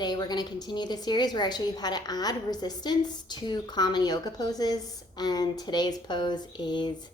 Today we're going to continue the series where I show you how to add resistance to common yoga poses, and today's pose is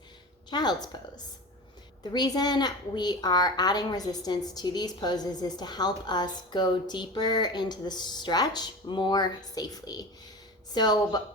child's pose. The reason we are adding resistance to these poses is to help us go deeper into the stretch more safely. So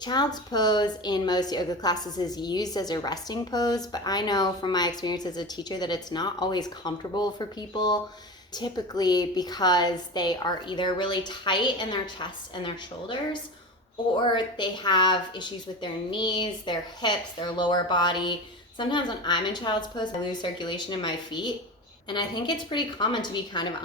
child's pose in most yoga classes is used as a resting pose, but I know from my experience as a teacher that it's not always comfortable for people, typically because they are either really tight in their chest and their shoulders, or they have issues with their knees, their hips, their lower body. Sometimes when I'm in child's pose, I lose circulation in my feet, and I think it's pretty common to be kind of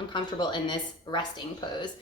uncomfortable in this resting pose.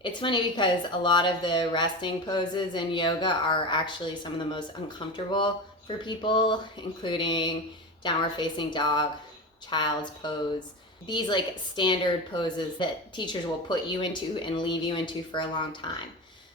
It's funny because a lot of the resting poses in yoga are actually some of the most uncomfortable for people, including downward facing dog, child's pose, these like standard poses that teachers will put you into and leave you into for a long time.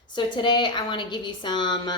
So today I want to give you some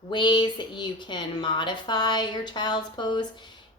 ways that you can modify your child's pose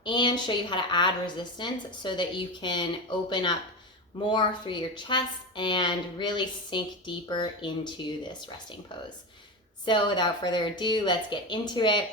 and show you how to add resistance so that you can open up more through your chest and really sink deeper into this resting pose. So without further ado, let's get into it.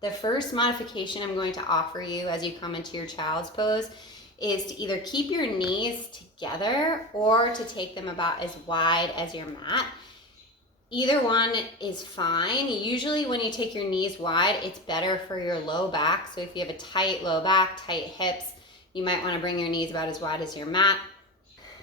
The first modification I'm going to offer you as you come into your child's pose is to either keep your knees together or to take them about as wide as your mat. Either one is fine. Usually when you take your knees wide, it's better for your low back. So if you have a tight low back, tight hips, you might want to bring your knees about as wide as your mat.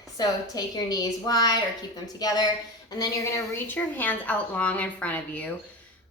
So take your knees wide or keep them together, and then you're going to reach your hands out long in front of you.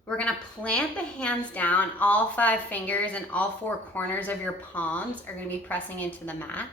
We're going to plant the hands down. All 5 fingers and all 4 corners of your palms are going to be pressing into the mat.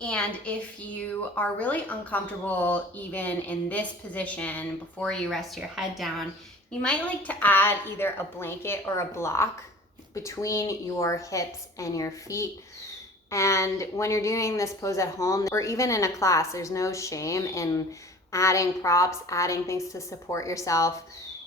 And if you are really uncomfortable even in this position before you rest your head down, you might like to add either a blanket or a block between your hips and your feet. And when you're doing this pose at home or even in a class, there's no shame in adding props, adding things to support yourself.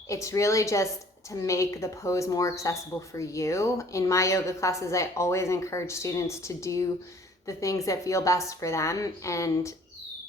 It's really just to make the pose more accessible for you. In my yoga classes, I always encourage students to do the things that feel best for them. And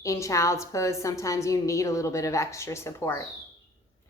in child's pose, sometimes you need a little bit of extra support.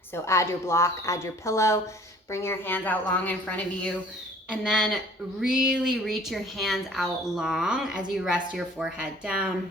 So add your block, add your pillow, bring your hands out long in front of you, and then really reach your hands out long as you rest your forehead down.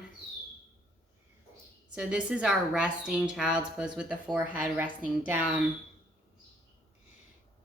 So this is our resting child's pose with the forehead resting down.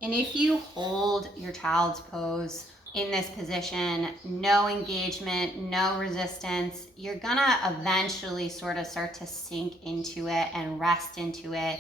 And if you hold your child's pose in this position, no engagement, no resistance, you're gonna eventually sort of start to sink into it and rest into it,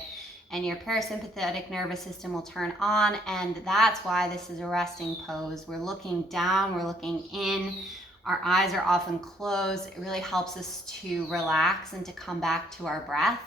and your parasympathetic nervous system will turn on, and that's why this is a resting pose. We're looking down, we're looking in, our eyes are often closed. It really helps us to relax and to come back to our breath.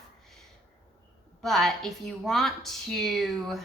But if you want to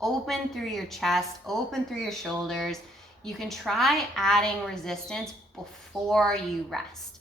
open through your chest, open through your shoulders, you can try adding resistance before you rest.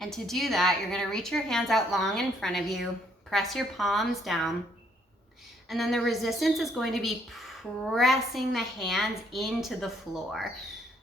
And to do that, you're gonna reach your hands out long in front of you, press your palms down, and then the resistance is going to be pressing the hands into the floor.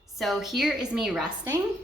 So here is me resting.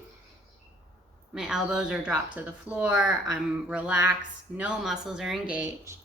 My elbows are dropped to the floor. I'm relaxed. No muscles are engaged.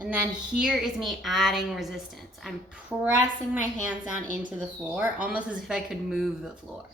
And then here is me adding resistance. I'm pressing my hands down into the floor, almost as if I could move the floor.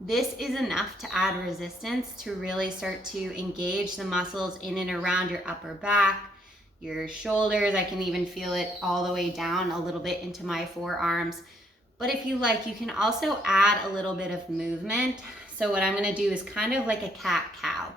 This is enough to add resistance to really start to engage the muscles in and around your upper back, your shoulders. I can even feel it all the way down a little bit into my forearms. But if you like, you can also add a little bit of movement. So what I'm gonna do is kind of like a cat-cow.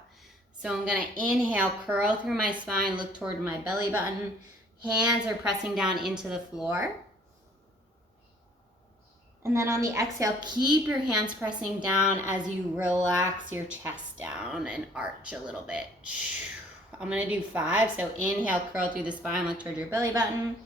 So I'm gonna inhale, curl through my spine, look toward my belly button. Hands are pressing down into the floor. And then on the exhale, keep your hands pressing down as you relax your chest down and arch a little bit. I'm gonna do 5. So inhale, curl through the spine, look toward your belly button.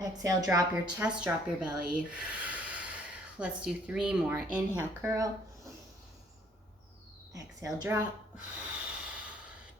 Exhale, drop your chest, drop your belly. Let's do 3 more. Inhale, curl. Exhale, drop.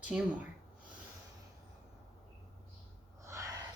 2 more.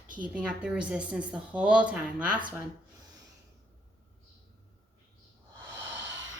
Keeping up the resistance the whole time. Last one.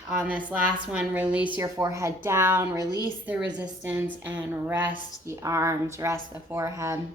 on this last one, release your forehead down, release the resistance, and rest the arms, rest the forehead.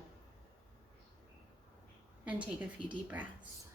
And take a few deep breaths.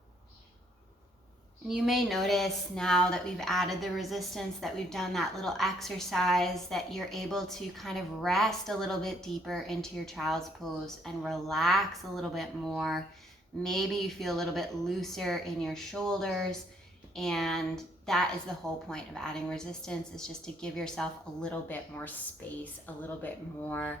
And you may notice now that we've added the resistance, that we've done that little exercise, that you're able to kind of rest a little bit deeper into your child's pose and relax a little bit more. Maybe you feel a little bit looser in your shoulders, and that is the whole point of adding resistance, is just to give yourself a little bit more space, a little bit more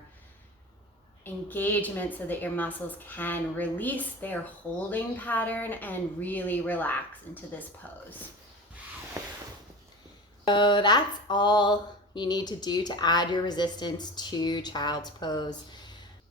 engagement so that your muscles can release their holding pattern and really relax into this pose. So that's all you need to do to add your resistance to child's pose.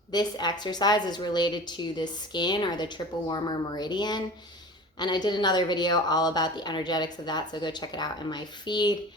This exercise is related to the skin or the triple warmer meridian. And I did another video all about the energetics of that, so go check it out in my feed.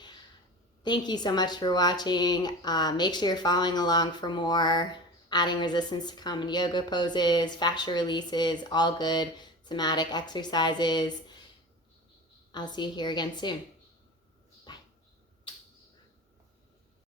Thank you so much for watching. Make sure you're following along for more adding resistance to common yoga poses, fascia releases, all good somatic exercises. I'll see you here again soon.